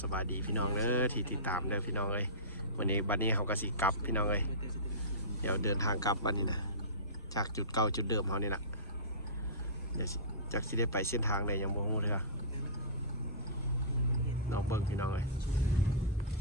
สบายดีพี่น้องเด้อที่ติดตามเด้อพี่น้องเอ้ยวันนี้เขาก็สิกลับพี่น้องเอ้ยเดี๋ยวเดินทางกลับวันนี้นะจากจุดเก่าจุดเดิมเขานี่แหละเดี๋ยวจากที่ได้ไปเส้นทางใดยังบ่ฮู้เลยน้องเบิ่งพี่น้องเอ้ย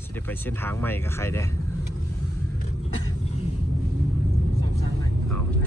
สิได้ไปเส้นทางใหม่กับใครเด้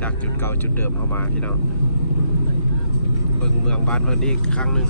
จากจุดเก่าจุดเดิมเขามาพี่น้องเบิ่งเมืองบ้านเพิ่นอีกครั้งหนึ่ง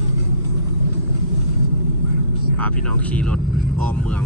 พาพี่น้องขี่รถอ้อมเมือง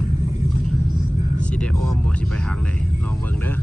สิได้อ้อมบ่สิไปทางไหนลองเบิ่งเด้อ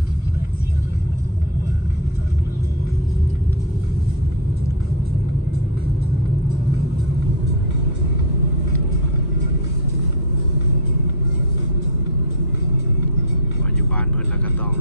ว่าอยู่บ้านเพิ่นแล้วก็ต้อง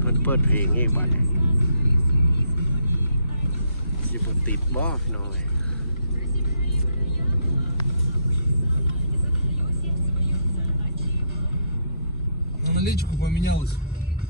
เพิ่นเปิดเพลงอีกบัดนี้สิบ่ติดบ่พี่น้องเอ้ยНаличку поменялась.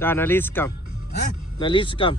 Да, на лиском. А? На лиском.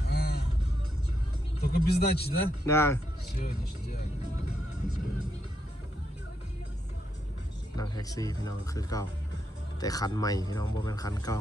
Только без дачи, да? Да. Все, ништяк. นั่งแท็กซี่พี่น้องคือเก่าแต่คันใหม่พี่น้องบ่เป็นคันเก่า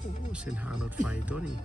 โอ้เส้นทางรถไฟตัวนี้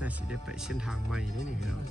น่าสิได้ไปเส้นทางใหม่นี่พี่น้อง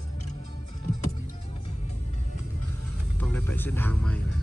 ต้องได้ไปเส้นทางใหม่นะ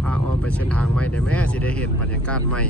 พาออกไปเส้นทางใหม่ได้แม่สิได้เห็นบรรยากาศใหม่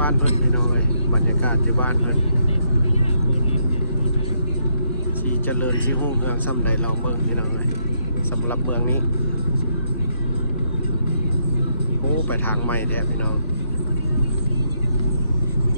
บ้านเพิ่นพี่น้องเลยบรรยากาศที่บ้านเพิ่นสีเจริญสีหุ่งเมืองซ้ำใดเราเมืองพี่น้องเลยสำหรับเมืองนี้โอ้ไปทางใหม่แท้พี่น้อง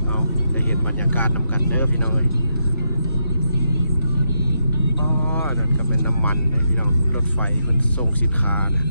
เอาจะเห็นบรรยากาศนำกันเด้อพี่น้องเลยอ๋อนั่นก็เป็นน้ำมันเลยพี่น้องรถไฟเพิ่นส่งสินค้านะ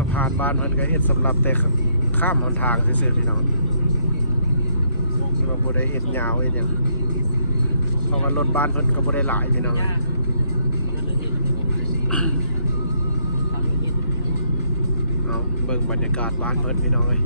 สะพานบ้านเพิ่นก็เฮ็ดสำหรับแต่ข้ามหนทางซื่อๆพี่น้องว่าบ่ได้เฮ็ดยาวเฮ็ดหยังเพราะว่ารถบ้านเพิ่นก็บ่ได้หลายพี่น้องเอาเบิ่งบรรยากาศบ้านเพิ่นพี่น้องเอ้ย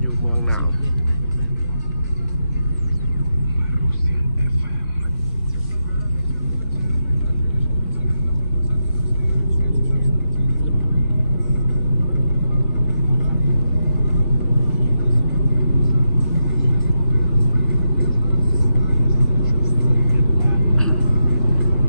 อยู่เมืองหนาว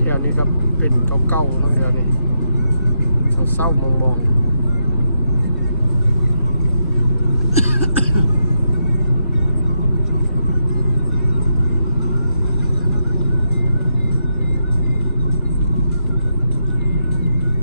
แถวนี้ก็เป็นเก่าๆทั้งแถวนี้เศร้าๆมองๆ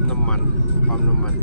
น้ำมันปั๊มน้ำมัน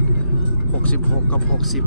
66กับ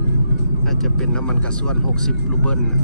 60น่าจะเป็นน้ำมันกระส่วน60รูเบิลนะ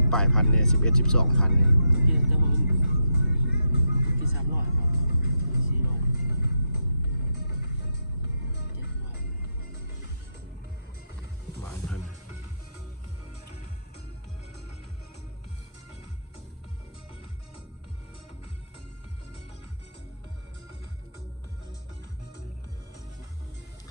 10 ปลายพันเนี่ย11 12 พันเนี่ยบ้านเพิ่น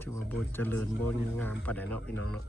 ถือว่าโบเจริญโบงามปานใดเนาะพี่น้องเนาะ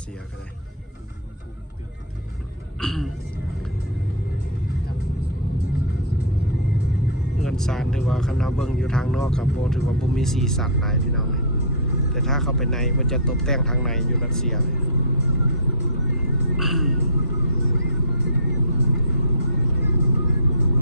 เสียกันเลยเงินซานถือว่าคณะเบิ้งอยู่ทางนอกกับโบถือว่าบ่มีสีสันหลายพี่น้องเลยแต่ถ้าเข้าไปในมันจะตกแต่งทางในอยู่รัสเซียเลย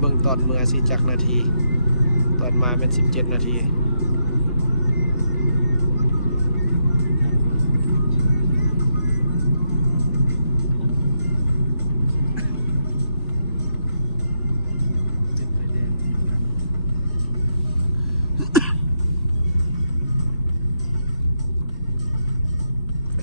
บ เบิ่งตอนเมื่อสิจักนาทีตอนมาเป็น17 นาที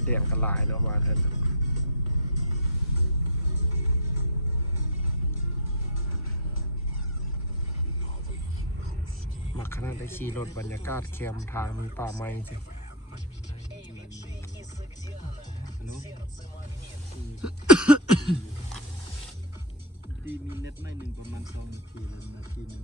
เดียงกันหลายเนาะมาเถินมักขนาดได้ขี่รถบรรยากาศเข้มทางมีป่าไม้สิ ดีมีเน็ตไม่หนึ่งประมาณ2 นาทีแล้วนาทีหนึ่ง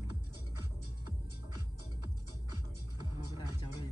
เราก็ได้เจ้าเลย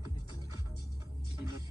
ขี่รถ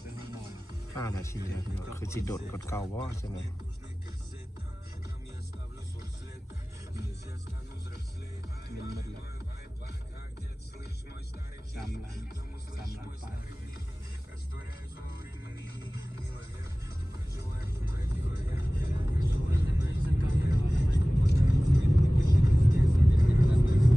ไปห้องนอน 5 นาทีแล้วพี่น้องคือสิโดดกดเก่าบ่ใช่ไหม เงินหมดแล้ว3 ล้านไป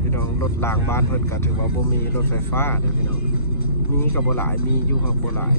พี่น้องรถรางบ้านเพิ่นก็ถือว่าบ่มีรถไฟฟ้าเด้อพี่น้องมีก็บ่หลายมีอยู่ครับบ่หลาย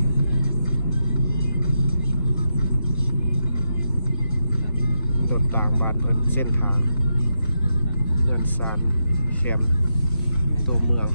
รถรางบ้านเพิ่นเส้นทางเดินซานแคมป์ตัวเมือง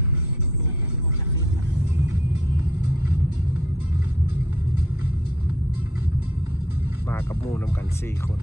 มากับหมู่นำกัน4 คน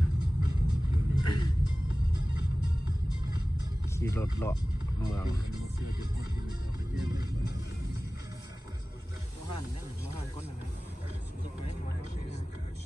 ขี่รถเลาะเมือง เสื้อจะพอดที่มันเอาไปเยี่ยมเลย ห่างนะห่างก้อนหนึ่งจะไปวัด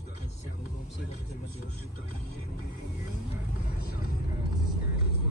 ก็ได้เสียงรวมเสียงเป็นมาเดียวจุดกัน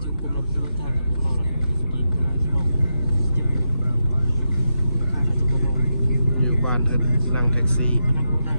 จุดกลุ่มเราคือทางของเราเรากินกันมองจะเป็นทางจุดกลุ่มเรา อยู่บ้านเพิ่นนั่งแท็กซี่ นั่งนั่ง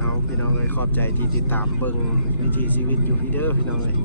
เอาพี่น้องเลยขอบใจที่ติดตามเบิ่งวิถีชีวิตอยู่พี่เด้อพี่น้องเลย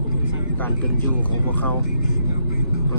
การเป็นอยู่ของพวกเขา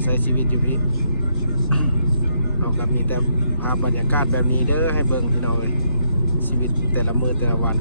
ใช้ชีวิตอยู่พี่ เอากับมีแต่ภาพบรรยากาศแบบนี้เด้อให้เบิ่งพี่น้องเลยชีวิตแต่ละมื้อแต่ละวัน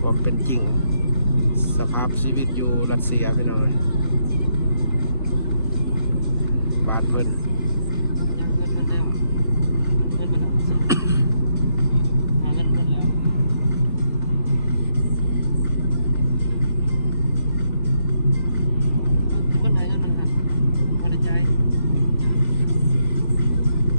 ความเป็นจริงสภาพชีวิตอยู่รัสเซียพี่น้องเลยบ้านเพิ่น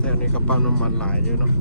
แต่อันนี้ก็ปั๊มน้ำมันหลายอยู่เนาะ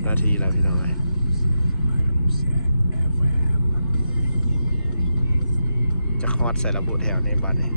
8 นาทีแล้วพี่น้องเลยจะฮอดใส่ระบุแถวในบัตรนี่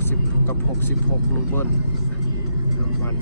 60กับ66ลูเบิ้ลน้ำมัน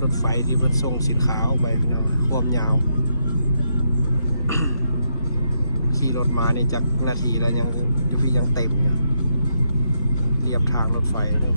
รถไฟที่เพิ่นส่งสินค้าออกไปพี่น้องความยาว ขี่รถมานี่จากนาทีแล้วยังอยู่พี่ยังเต็มอยู่เรียบทางรถไฟเลย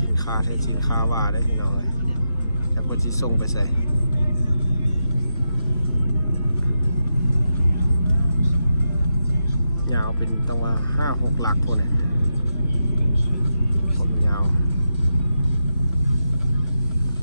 สินค้าแทนสินค้าว่าได้พี่น้องเลยจากคนที่ส่งไปใส่ยาวเป็นตั้งว่า5-6 หลักพวกนี้ผมยาว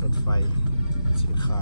รถไฟสินค้า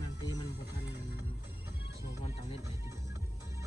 นั่นที่มันบุคันโซวันต่างเล่นไหนที่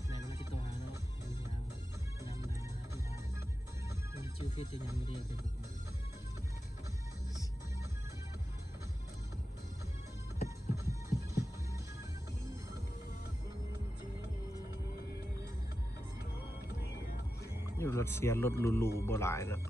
ในวันที่ตัวหาเนาะยำใดนะที่ว่ามีชื่อเฟซจะยำไม่ได้เป็นบุคคล อยู่รถเสียรถหรูๆบ่หลายเนาะ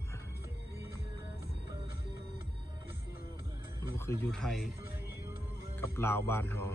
มันคืออยู่ไทยกับลาวบ้านเฮา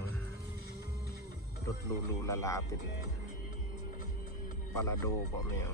รถหรูๆลาๆเป็นปาราโดบ่แม่น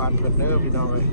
บ้านเพิ่นเด้อพี่น้องเอ้ย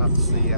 รัสเซีย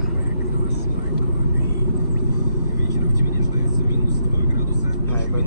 ไทยเบิ่ง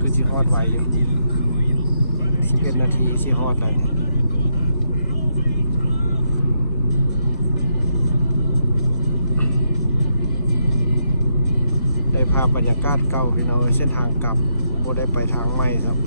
คือสิฮอดไวอยู่11 นาทีสิฮอดแล้วนี่ได้ภาพบรรยากาศเก่าพี่น้องเส้นทางกลับบ่ได้ไปทางใหม่ครับ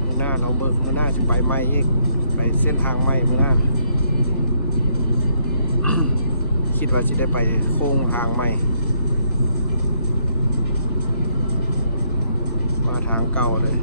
มื้อหน้าเราเบิ่งมื้อหน้าจะไปใหม่อีกไปเส้นทางใหม่มื้อหน้า คิดว่าสิได้ไปโค้งทางใหม่มาทางเก่าเลย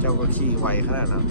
เจ้าก็ขี่ไวขนาดนั้น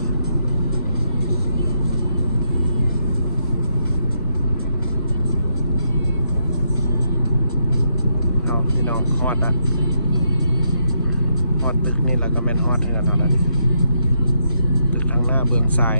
เอาพี่น้องฮอดละฮอดตึกนี่แล้วก็แม่นฮอดเฮือนเอาละนี่ตึกทางหน้าเบื้องซ้าย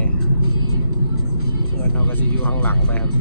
เฮือนเราก็สิอยู่ข้างหลังไปครับ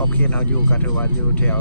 ขอบเขตเราอยู่ก็ถือว่าอยู่แถว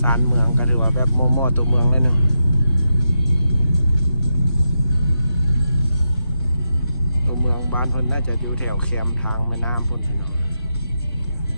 ซานเมืองก็ถือว่าแบบโมๆตัวเมืองเลยเนาะตัวเมืองบ้านเพิ่นน่าจะอยู่แถวแคมทางแม่น้ำพุ่นพี่น้อง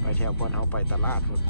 ไปแถวบนเขาไปตลาดพุ่น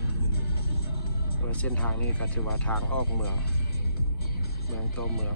โดยเส้นทางนี้ก็ถือว่าทางออกเมืองตัวเมือง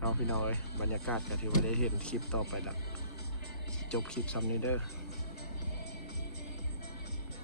เอาพี่น้องบรรยากาศก็ถือว่าได้เห็นคลิปต่อไปละจบคลิปซ้ำนี้เด้อ